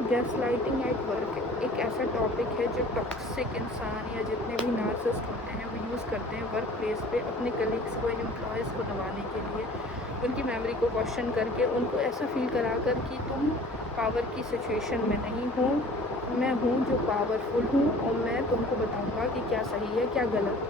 Gaslighting at work एक ऐसा topic है जो टॉक्सिक इंसान या जितने भी नार्सिसिस्ट होते हैं वो यूज़ करते हैं वर्क प्लेस पे अपने कलीग्स को एम्प्लॉयज़ को दबाने के लिए, उनकी मेमोरी को क्वेश्चन करके उनको ऐसा फील करा कर कि तुम पावर की सिचुएशन में नहीं हो, मैं हूँ जो पावरफुल हूँ और मैं तुमको बताऊँगा कि क्या सही है क्या गलत।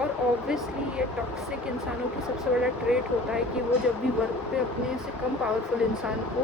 और ऑब्वियसली ये टॉक्सिक इंसानों की सबसे बड़ा ट्रेट होता है कि वो जब भी वर्क पे अपने से कम पावरफुल इंसान को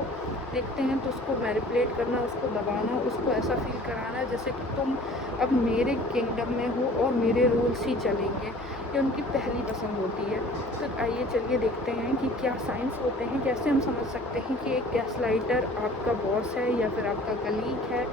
देखते हैं तो उसको मैनिपुलेट करना, उसको दबाना, उसको ऐसा फील कराना जैसे कि तुम अब मेरे किंगडम में हो और मेरे रूल्स ही चलेंगे। ये उनकी पहली पसंद होती है। तो आइए चलिए देखते हैं कि क्या साइंस होते हैं, कैसे हम समझ सकते हैं कि एक गैसलाइटर आपका बॉस है या फिर आपका कलीग है,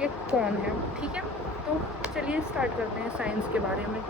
ये कौन है। ठीक है, तो चलिए स्टार्ट करते हैं साइंस के बारे में।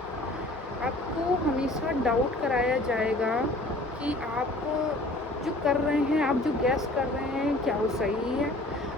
आपको हमेशा डाउट कराया जाएगा कि आप जो कर रहे हैं, आप जो गैस कर रहे हैं क्या वो सही है।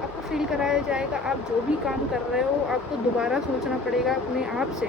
आपको फील कराया जाएगा आप जो भी काम कर रहे हो आपको दोबारा सोचना पड़ेगा अपने आप से।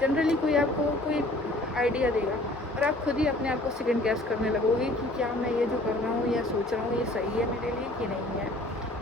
जनरली कोई आपको कोई आइडिया देगा और आप खुद ही अपने आप को सेकंड गैस करने लगोगे कि क्या मैं ये जो कर रहा हूँ या सोच रहा हूँ ये सही है मेरे लिए कि नहीं है,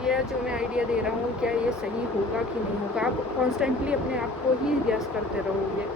या जो मैं आइडिया दे रहा हूँ क्या ये सही होगा कि नहीं होगा। आप कॉन्स्टेंटली अपने आप को ही गैस करते रहोगे।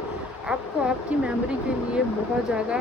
आपको आपकी मेमोरी के लिए बहुत ज़्यादा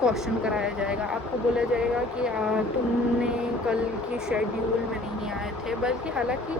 क्वेश्चन कराया जाएगा। आपको बोला जाएगा कि तुमने कल के शेड्यूल में नहीं आए थे, बल्कि हालांकि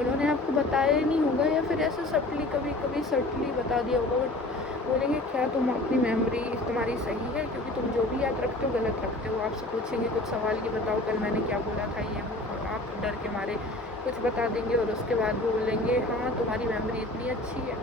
उन्होंने आपको बताया ही नहीं होगा या फिर ऐसे सटली कभी कभी सटली बता दिया होगा, बट बोलेंगे क्या तुम अपनी मेमोरी तुम्हारी सही है, क्योंकि तुम जो भी याद रखते हो गलत रखते हो। आपसे पूछेंगे कुछ सवाल कि बताओ कल मैंने क्या बोला था, ये वो, और आप डर के मारे कुछ बता देंगे और उसके बाद वो बोलेंगे हाँ तुम्हारी मेमोरी इतनी अच्छी है।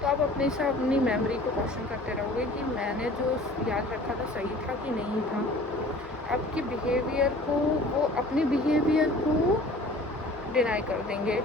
तो आप अपने से अपनी मेमोरी को क्वेश्चन करते रहोगे कि मैंने जो याद रखा था सही था कि नहीं था। आपके बिहेवियर को, वो अपने बिहेवियर को डिनाई कर देंगे।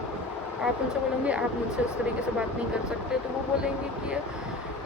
आप उनसे बोलेंगे आप मुझसे इस तरीके से बात नहीं कर सकते, तो वो बोलेंगे कि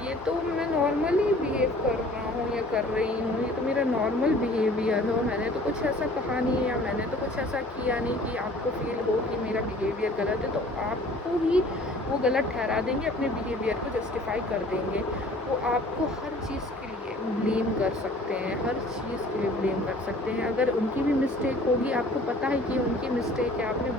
ये तो मैं नॉर्मली बिहेव कर रहा हूँ या कर रही हूँ, ये तो मेरा नॉर्मल बिहेवियर है, मैंने तो कुछ ऐसा कहा नहीं है या मैंने तो कुछ ऐसा किया नहीं कि आपको फील हो कि मेरा बिहेवियर गलत है। तो आपको ही वो गलत ठहरा देंगे, अपने बिहेवियर को जस्टिफाई कर देंगे। वो आपको हर चीज़ के लिए ब्लेम कर सकते हैं, हर चीज़ के लिए ब्लेम कर सकते हैं। अगर उनकी भी मिस्टेक होगी, आपको पता है कि उनकी मिस्टेक है, आपने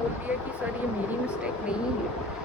बोल दिया कि सर ये मेरी मिस्टेक नहीं है,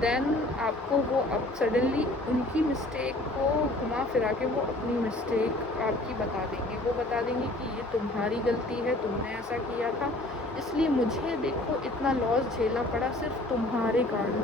देन आपको वो अब सडनली उनकी मिस्टेक को घुमा फिरा के वो अपनी मिस्टेक आपकी बता देंगे। वो बता देंगे कि ये तुम्हारी गलती है, तुमने ऐसा किया था, इसलिए मुझे देखो इतना लॉस झेलना पड़ा सिर्फ तुम्हारे कारण,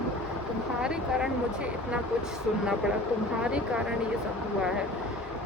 तुम्हारे कारण मुझे इतना कुछ सुनना पड़ा, तुम्हारे कारण ये सब हुआ है,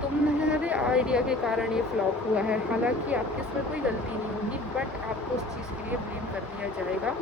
तुम्हारे आइडिया के कारण ये फ्लॉप हुआ है। हालांकि आपकी इसमें कोई गलती नहीं होगी, बट आपको उस चीज़ के लिए ब्लेम कर दिया जाएगा।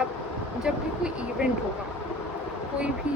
आप जब भी कोई इवेंट होगा, कोई भी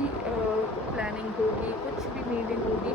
प्लानिंग होगी, कुछ भी मीटिंग होगी,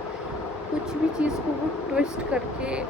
कुछ भी चीज़ को वो ट्विस्ट करके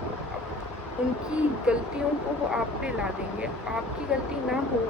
उनकी गलतियों को वो आप पे ला देंगे। आपकी गलती ना हो,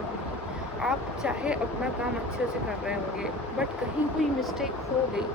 आप चाहे अपना काम अच्छे से कर रहे होंगे, बट कहीं कोई मिस्टेक हो गई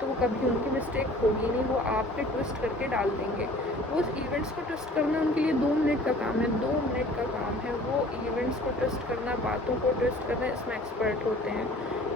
तो वो कभी उनकी मिस्टेक होगी नहीं, वो आप पे ट्विस्ट करके डाल देंगे। वो इवेंट्स को ट्विस्ट करना उनके लिए 2 मिनट का काम है, 2 मिनट का काम है। वो इवेंट्स को ट्विस्ट करना, बातों को ट्विस्ट करना, इसमें एक्सपर्ट होते हैं।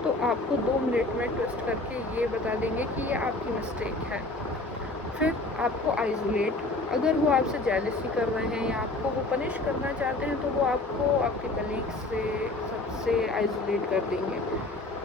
तो आपको 2 मिनट में ट्विस्ट करके ये बता देंगे कि ये आपकी मिस्टेक है। फिर आपको आइसोलेट, अगर वो आपसे जेलसी कर रहे हैं या आपको वो पनिश करना चाहते हैं तो वो आपको आपके कलीग्स से सबसे आइसोलेट कर देंगे।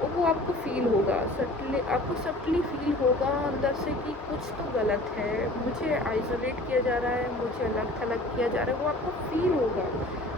और वो आपको फ़ील होगा सटली, आपको सटली फ़ील होगा अंदर से कि कुछ तो गलत है, मुझे आइसोलेट किया जा रहा है, मुझे अलग थलग किया जा रहा है, वो आपको फ़ील होगा।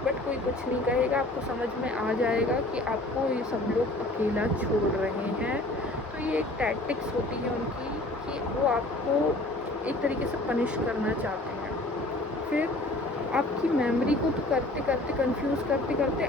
बट कोई कुछ नहीं कहेगा, आपको समझ में आ जाएगा कि आपको ये सब लोग अकेला छोड़ रहे हैं। तो ये एक टैक्टिक्स होती है उनकी कि वो आपको एक तरीके से पनिश करना चाहते हैं। फिर आपकी मेमोरी को तो करते करते, कंफ्यूज करते करते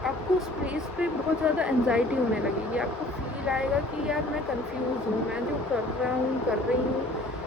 आपको उस प्लेस पे बहुत ज़्यादा एंजाइटी होने लगेगी। आपको फील आएगा कि यार मैं कंफ्यूज हूँ, मैं जो कर रहा हूँ कर रही हूँ,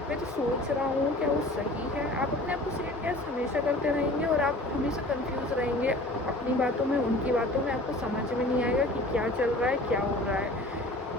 मैं जो सोच रहा हूँ क्या वो सही है। आप अपने आप को सेकंड गैस हमेशा करते रहेंगे और आप हमेशा कंफ्यूज रहेंगे अपनी बातों में, उनकी बातों में। आपको समझ में नहीं आएगा कि क्या चल रहा है, क्या हो रहा है।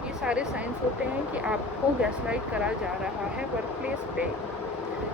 ये सारे साइंस होते हैं कि आपको गैसलाइट करा जा रहा है वर्क प्लेस पे।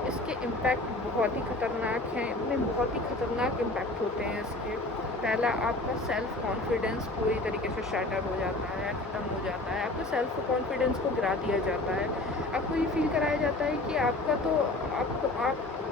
इसके इम्पैक्ट बहुत ही ख़तरनाक हैं, इतने बहुत ही ख़तरनाक इम्पैक्ट होते हैं इसके। पहला, आपका सेल्फ़ कॉन्फिडेंस पूरी तरीके से शैटर हो जाता है, ख़त्म हो जाता है। आपके सेल्फ़ कॉन्फिडेंस को गिरा दिया जाता है। आपको ये फ़ील कराया जाता है कि आप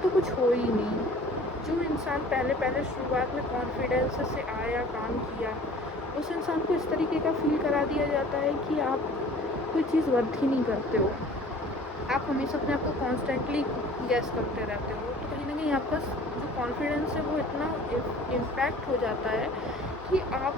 तो कुछ हो ही नहीं, जो इंसान पहले पहले शुरुआत में कॉन्फिडेंस से आया, काम किया, उस इंसान को इस तरीके का फ़ील करा दिया जाता है कि आप कोई चीज़ वर्थ ही नहीं करते हो। आप हमेशा अपने आप को कॉन्स्टेंटली गेस करते रहते हो, तो कहीं न कहीं आपका जो कॉन्फिडेंस है वो इतना इम्पैक्ट हो जाता है कि आप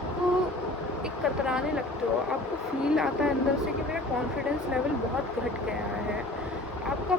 एक कतराने लगते हो। आपको फ़ील आता है अंदर से कि मेरा कॉन्फिडेंस लेवल बहुत घट गया है। आपका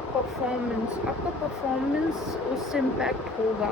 परफॉर्मेंस उससे इम्पैक्ट होगा।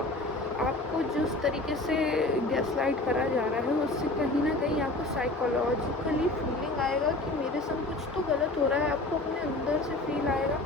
आपको जिस तरीके से गैसलाइट करा जा रहा है उससे कहीं न कहीं आपको साइकोलॉजिकली फीलिंग आएगा कि मेरे संग कुछ तो गलत हो रहा है। आपको अपने अंदर से फ़ील आएगा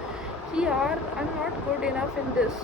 कि यार I am not good enough in this.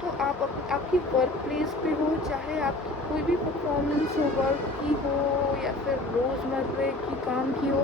तो आपकी वर्क प्लेस पे हो, चाहे आपकी कोई भी परफॉर्मेंस हो, वर्क की हो या फिर रोज़मर्रे की काम की हो,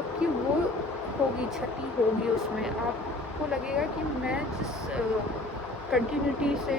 आपकी वो होगी, क्षति होगी उसमें। आपको लगेगा कि मैं जिस कंटिन्यूटी से,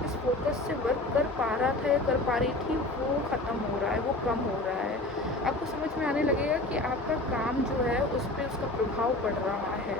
जिस फ़ोकस से वर्क कर पा रहा था या कर पा रही थी, वो ख़त्म हो रहा है, वो कम हो रहा है। आपको समझ में आने लगेगा कि आपका काम जो है उस पे उसका प्रभाव पड़ रहा है।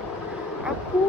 आपको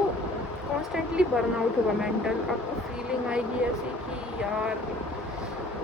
कॉन्स्टेंटली बर्नआउट होगा मेंटल। आपको फीलिंग आएगी ऐसी कि यार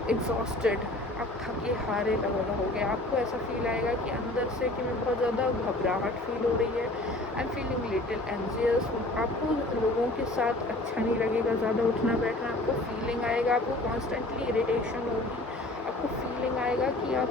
एग्जॉस्टेड, आप थके हारे लगोगे। आपको ऐसा फील आएगा कि अंदर से कि मैं बहुत ज़्यादा घबराहट फील हो रही है। I am feeling little anxious. आपको लोगों के साथ अच्छा नहीं लगेगा ज़्यादा उठना बैठना। आपको फीलिंग आएगा, आपको कॉन्स्टेंटली इरिटेशन होगी। आपको फीलिंग आएगा कि आप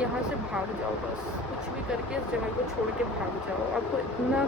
यहाँ से भाग जाओ, बस कुछ भी करके इस जगह को छोड़ के भाग जाओ। आपको इतना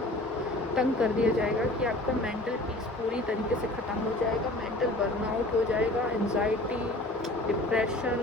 तंग कर दिया जाएगा कि आपका मेंटल पीस पूरी तरीके से ख़त्म हो जाएगा। मेंटल बर्नआउट हो जाएगा। एंजाइटी, डिप्रेशन,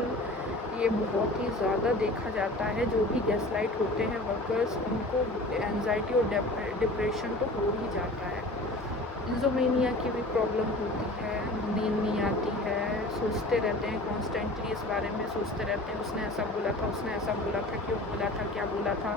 ये बहुत ही ज़्यादा देखा जाता है। जो भी गैसलाइट होते हैं वर्कर्स, उनको एंजाइटी और डिप्रेशन तो हो ही जाता है। इंसोमेनिया की भी प्रॉब्लम होती है, नींद नहीं आती है, सोचते रहते हैं कॉन्स्टेंटली, इस बारे में सोचते रहते हैं उसने ऐसा बोला था, उसने ऐसा बोला था, क्यों बोला था, क्या बोला था,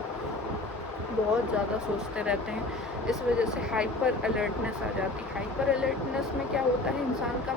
बहुत ज़्यादा सोचते रहते हैं। इस वजह से हाइपर अलर्टनेस आ जाती है। हाइपर अलर्टनेस में क्या होता है, इंसान का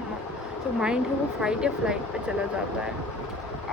जो माइंड है वो फाइट या फ्लाइट पे चला जाता है।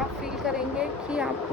आप फील करेंगे कि आप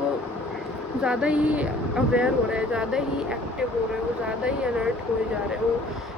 ज़्यादा ही अवेयर हो रहे हैं, ज़्यादा ही एक्टिव हो रहे हो, ज़्यादा ही अलर्ट हो जा रहे हो।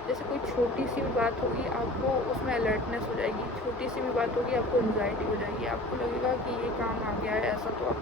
जैसे कोई छोटी सी भी बात होगी आपको उसमें अलर्टनेस हो जाएगी, छोटी सी भी बात होगी आपको एंजाइटी हो जाएगी। आपको लगेगा कि ये काम आ गया है ऐसा, तो आप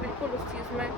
बिल्कुल उस चीज़ में,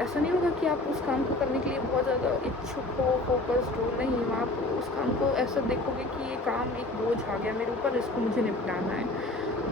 ऐसा नहीं होगा कि आप उस काम को करने के लिए बहुत ज़्यादा इच्छुक हो, फोकस्ड हो, नहीं। आप उस काम को ऐसा देखोगे कि ये काम एक बोझ आ गया मेरे ऊपर, इसको मुझे निपटाना है।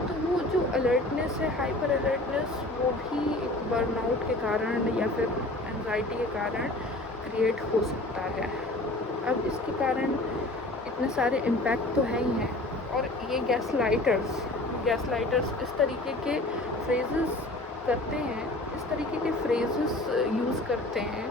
तो वो जो अलर्टनेस है, हाइपर अलर्टनेस, वो भी एक बर्नआउट के कारण या फिर एंजाइटी के कारण क्रिएट हो सकता है। अब इसके कारण इतने सारे इम्पैक्ट तो है ही हैं। और ये गैसलाइटर्स इस तरीके के फ्रेजेस करते हैं, इस तरीके के फ्रेजेस यूज़ करते हैं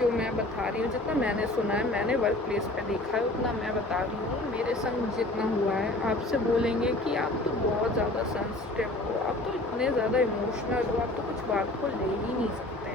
जो मैं बता रही हूँ। जितना मैंने सुना है, मैंने वर्क प्लेस पे देखा है, उतना मैं बता रही हूँ। मेरे संग जितना हुआ है, आपसे बोलेंगे कि आप तो बहुत ज़्यादा सेंसिटिव हो, आप तो इतने ज़्यादा इमोशनल हो, आप तो कुछ बात को ले ही नहीं सकते,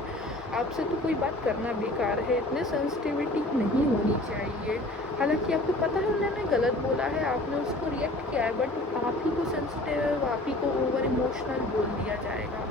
आपसे तो कोई बात करना बेकार है, इतने सेंसिटिविटी नहीं होनी चाहिए। हालांकि आपको पता है उन्होंने गलत बोला है, आपने उसको रिएक्ट किया है, बट आप ही को सेंसिटिव, आप ही को ओवर इमोशनल बोल दिया जाएगा।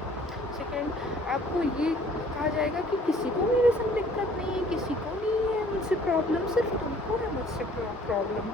सेकेंड, आपको ये कहा जाएगा कि किसी को मेरे संग दिक्कत नहीं है, किसी को नहीं है मुझसे प्रॉब्लम, सिर्फ तुमको है मुझसे प्रॉब्लम।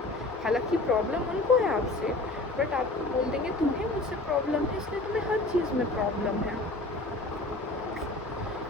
हालांकि प्रॉब्लम उनको है आपसे, बट आपको बोल देंगे तुम्हें मुझसे प्रॉब्लम है, इसलिए तुम्हें हर चीज़ में प्रॉब्लम है।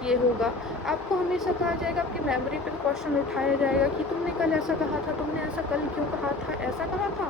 ये होगा। आपको हमेशा कहा जाएगा, आपकी मेमोरी पे क्वेश्चन उठाया जाएगा कि तुमने कल ऐसा कहा था, तुमने ऐसा कल क्यों कहा था, ऐसा कहा था,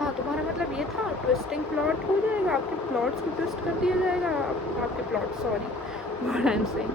हाँ तुम्हारा मतलब ये था। ट्विस्टिंग प्लॉट हो जाएगा, आपके प्लॉट्स को ट्विस्ट कर दिया जाएगा। आपके plot, sorry what I am saying,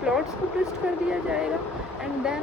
plots को ट्विस्ट कर दिया जाएगा। एंड देन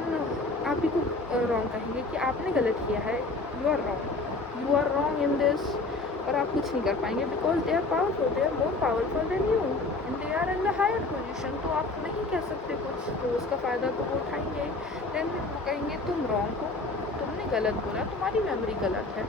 आप ही को रॉन्ग कहेंगे कि आपने गलत किया है, you are wrong in this. और आप कुछ नहीं कर पाएंगे, because they are powerful, they are more powerful than you and they are in the higher position. तो आप नहीं कह सकते कुछ, तो उसका फ़ायदा तो वो उठाएंगे। देन वो कहेंगे तुम रॉन्ग हो, तुमने गलत बोला, तुम्हारी मेमोरी गलत है।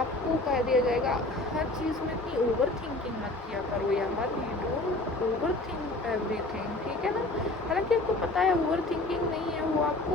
आपको कह दिया जाएगा हर चीज़ में इतनी ओवर थिंकिंग मत किया करो यार, you don't over think everything, ठीक है ना। हालांकि आपको पता है ओवर थिंकिंग नहीं है, वो आपको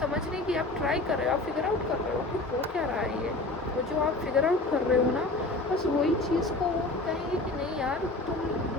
समझने की आप ट्राई कर रहे हो, आप फिगर आउट कर रहे हो कि हो क्या रहा है ये। वो जो आप फिगर आउट कर रहे हो ना, बस वही चीज़ को वो कहेंगे कि नहीं यार तुम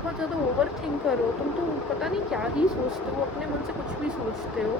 बहुत ज़्यादा ओवर थिंकर हो, तुम तो पता नहीं क्या ही सोचते हो, अपने मन से कुछ भी सोचते हो।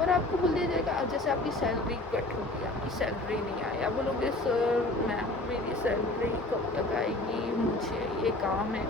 और आपको बोल दिया जाएगा जैसे आपकी सैलरी कट होगी, आपकी सैलरी नहीं आई, आप बोलोगे सर मैम मेरी सैलरी कब तक आएगी, मुझे ये काम है।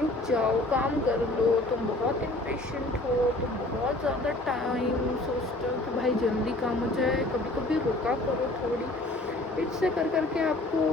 रुक जाओ, काम कर लो, तुम बहुत इम्पेशेंट हो, तुम बहुत ज़्यादा टाइम सोचते हो कि भाई जल्दी काम हो जाए, कभी कभी रुका करो थोड़ी। इससे कर करके आपको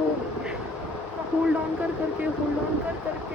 होल्ड ऑन कर करके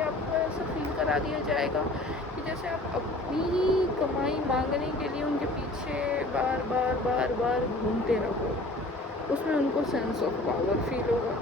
आपको ऐसा फील करा दिया जाएगा कि जैसे आप अपनी ही कमाई मांगने के लिए उनके पीछे बार बार घूमते रहो। उसमें उनको सेंस ऑफ पावर फील होगा।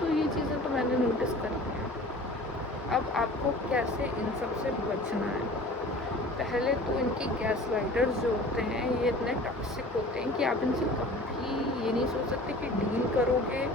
तो ये चीज़ें तो मैंने नोटिस करी हैं। अब आपको कैसे इन सब से बचना है? पहले तो इनकी गैस लाइटर्स जो होते हैं ये इतने टॉक्सिक होते हैं कि आप इनसे कभी ये नहीं सोच सकते कि डील करोगे।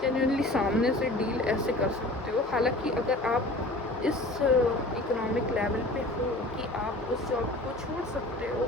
जेन्युइनली सामने से डील ऐसे कर सकते हो, हालांकि अगर आप इस इकोनॉमिक लेवल पे हो कि आप उस जॉब को छोड़ सकते हो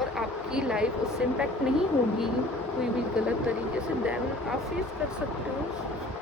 और आपकी लाइफ उससे इम्पैक्ट नहीं होगी कोई भी गलत तरीके से, देन आप फेस कर सकते हो,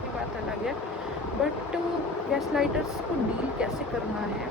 ये बात अलग है। बट गैस लाइटर्स को डील कैसे करना है,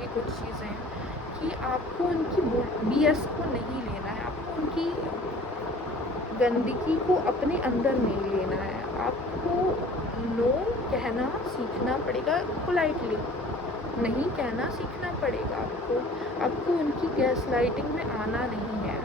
ये कुछ चीज़ें हैं कि आपको उनकी BS को नहीं लेना है, आपको उनकी गंदगी को अपने अंदर नहीं लेना है। आपको नो कहना सीखना पड़ेगा, पोलाइटली नहीं कहना सीखना पड़ेगा आपको उनकी गैस लाइटिंग में आना नहीं है।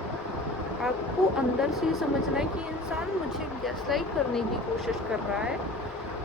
आपको अंदर से समझना है कि इंसान मुझे गैस लाइट करने की कोशिश कर रहा है,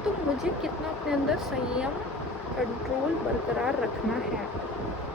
तो मुझे कितना अपने अंदर संयम कंट्रोल बरकरार रखना है।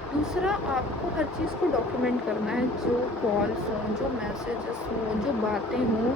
दूसरा, आपको हर चीज़ को डॉक्यूमेंट करना है, जो कॉल्स हों, जो मैसेजेस हों, जो बातें हों,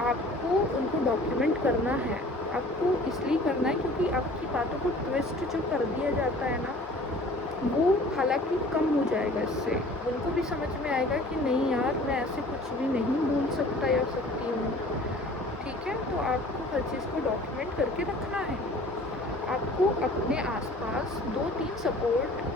आपको उनको डॉक्यूमेंट करना है। आपको इसलिए करना है क्योंकि आपकी बातों को ट्विस्ट जो कर दिया जाता है ना, वो हालांकि कम हो जाएगा इससे। उनको भी समझ में आएगा कि नहीं यार, मैं ऐसे कुछ भी नहीं बोल सकता या सकती हूँ। ठीक है, तो आपको हर चीज़ को डॉक्यूमेंट करके रखना है। आपको अपने आसपास 2-3 सपोर्ट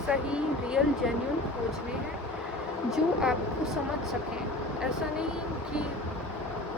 सही, रियल, जेन्युइन खोजने हैं जो आपको समझ सकें। ऐसा नहीं कि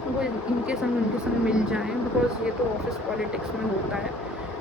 वो उनके संग मिल जाएं, बिकॉज़ ये तो ऑफिस पॉलिटिक्स में होता है।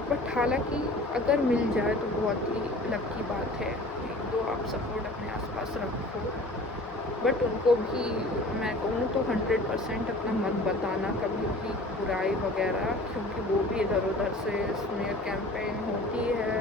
बट हालांकि अगर मिल जाए तो बहुत ही लकी बात है। 1-2 आप सपोर्ट अपने आसपास रखो, बट उनको भी मैं कहूँ तो 100% अपना मत बताना कभी भी बुराई वगैरह, क्योंकि वो भी इधर उधर से स्मीयर कैंपेन होती है,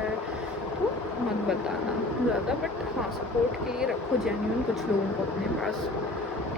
तो मत बताना ज़्यादा। बट हाँ, सपोर्ट के लिए रखो जेन्युइन कुछ लोगों को अपने पास।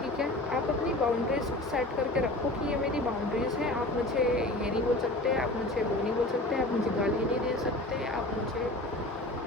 ठीक है, आप अपनी बाउंड्रीज सेट करके रखो कि ये मेरी बाउंड्रीज़ हैं, आप मुझे ये नहीं बोल सकते, आप मुझे वो नहीं बोल सकते, आप मुझे गाली नहीं दे सकते, आप मुझे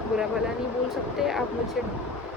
बुरा भला नहीं बोल सकते, आप मुझे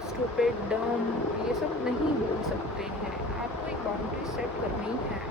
स्टूपिड, डम ये सब नहीं बोल सकते हैं। आपको एक बाउंड्री सेट करनी है,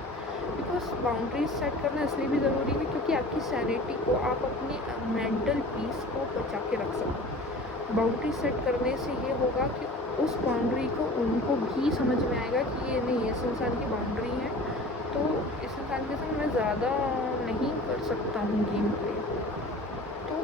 बिकॉज बाउंड्रीज सेट करना इसलिए भी ज़रूरी है क्योंकि आपकी सैनिटी को, आप अपनी मेंटल पीस को बचा के रख सको। बाउंड्री सेट करने से ये होगा कि उस बाउंड्री को उनको भी समझ में आएगा कि ये नहीं, इस इंसान की बाउंड्री है, तो इस इंसान के संग मैं ज़्यादा नहीं कर सकता हूँ गेम प्ले। तो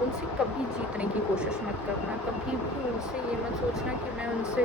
उनसे कभी जीतने की कोशिश मत करना, कभी भी उनसे ये मत सोचना कि मैं उनसे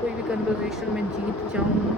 कोई भी कन्वर्सेशन में जीत जाऊँ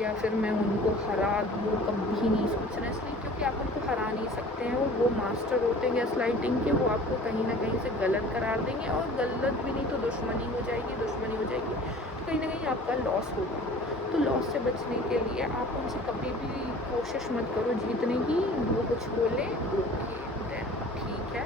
या फिर मैं उनको हरा दूँ, कभी नहीं सोचना। इसलिए क्योंकि आप उनको हरा नहीं सकते हैं, वो मास्टर होते हैं गैस लाइटिंग के, वो आपको कहीं ना कहीं से गलत करार देंगे, और गलत भी नहीं तो दुश्मनी हो जाएगी, तो कहीं ना कहीं आपका लॉस होगा। तो लॉस से बचने के लिए आप उनसे कभी भी कोशिश मत करो जीतने की। वो कुछ बोले ओके देन ठीक है,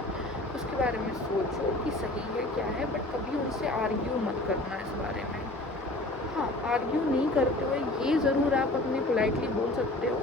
उसके बारे में सोचो कि सही है क्या है, बट कभी उनसे आर्ग्यू मत करना इस बारे में। हाँ, आर्ग्यू नहीं करते हुए ये ज़रूर आप अपने पोलाइटली बोल सकते हो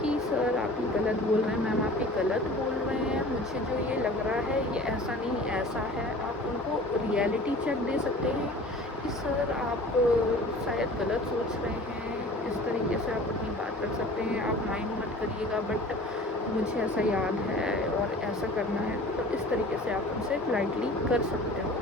कि सर आप ही गलत बोल रहे हैं, मैम आप ही गलत बोल रहे हैं, मुझे जो ये लग रहा है ये ऐसा नहीं ऐसा है। आप उनको रियलिटी चेक दे सकते हैं कि सर आप शायद गलत सोच रहे हैं, इस तरीके से आप अपनी बात रख सकते हैं। आप माइंड मत करिएगा, बट मुझे ऐसा याद है और ऐसा करना है, तो इस तरीके से आप उनसे पोलाइटली कर सकते हो।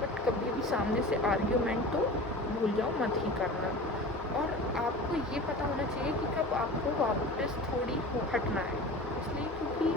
बट कभी भी सामने से आर्ग्यूमेंट तो भूल जाओ, मत ही करना। और आपको ये पता होना चाहिए कि कब आपको वापस थोड़ी हटना है, इसलिए क्योंकि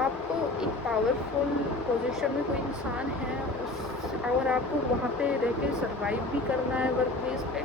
आप एक पावरफुल पोजीशन में कोई इंसान है उस, और आपको वहाँ पे रह के सर्वाइव भी करना है वर्क प्लेस पे,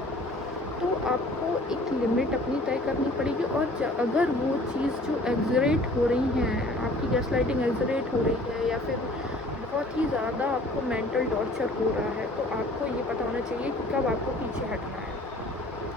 तो आपको एक लिमिट अपनी तय करनी पड़ेगी। और अगर वो चीज़ जो एग्जरेट हो रही हैं, आपकी गैस लाइटिंग एग्जरेट हो रही है या फिर बहुत ही ज़्यादा आपको मेंटल टॉर्चर हो रहा है, तो आपको ये पता होना चाहिए कि कब आपको पीछे हटना है।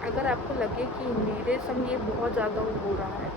अगर आपको लगे कि मेरे संग ये बहुत ज़्यादा हो रहा है,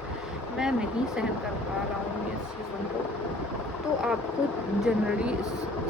मैं नहीं सहन कर पा रहा हूँ इस चीज़ों को, तो आपको जनरली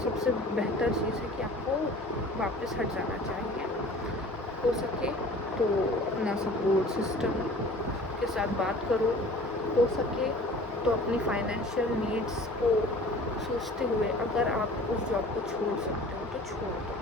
सबसे बेहतर चीज़ है कि आपको वापस हट जाना चाहिए। हो सके तो अपना सपोर्ट सिस्टम के साथ बात करो, हो सके तो अपनी फाइनेंशियल नीड्स को सोचते हुए अगर आप उस जॉब को छोड़ सकते हो तो छोड़ दो,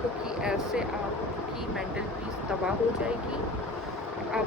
क्योंकि ऐसे आपकी मेंटल पीस तबाह हो जाएगी, आप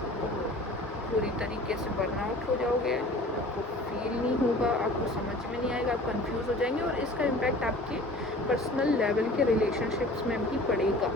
पूरी तरीके से बर्नआउट हो जाओगे, आपको फील नहीं होगा, आपको समझ में नहीं आएगा, आप कंफ्यूज हो जाएंगे और इसका इम्पैक्ट आपके पर्सनल लेवल के रिलेशनशिप्स में भी पड़ेगा।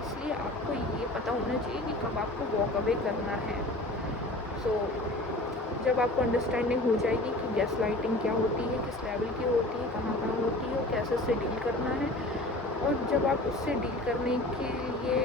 इसलिए आपको ये पता होना चाहिए कि कब आपको वॉक अवे करना है। सो जब आपको अंडरस्टैंडिंग हो जाएगी कि गैस लाइटिंग क्या होती है, किस लेवल की होती है, कहाँ कहाँ होती है और कैसे उससे डील करना है, और जब आप उससे डील करने के लिए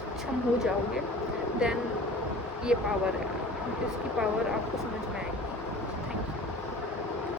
सक्षम हो जाओगे, देन ये पावर है, इसकी पावर आपको समझ में आएगी।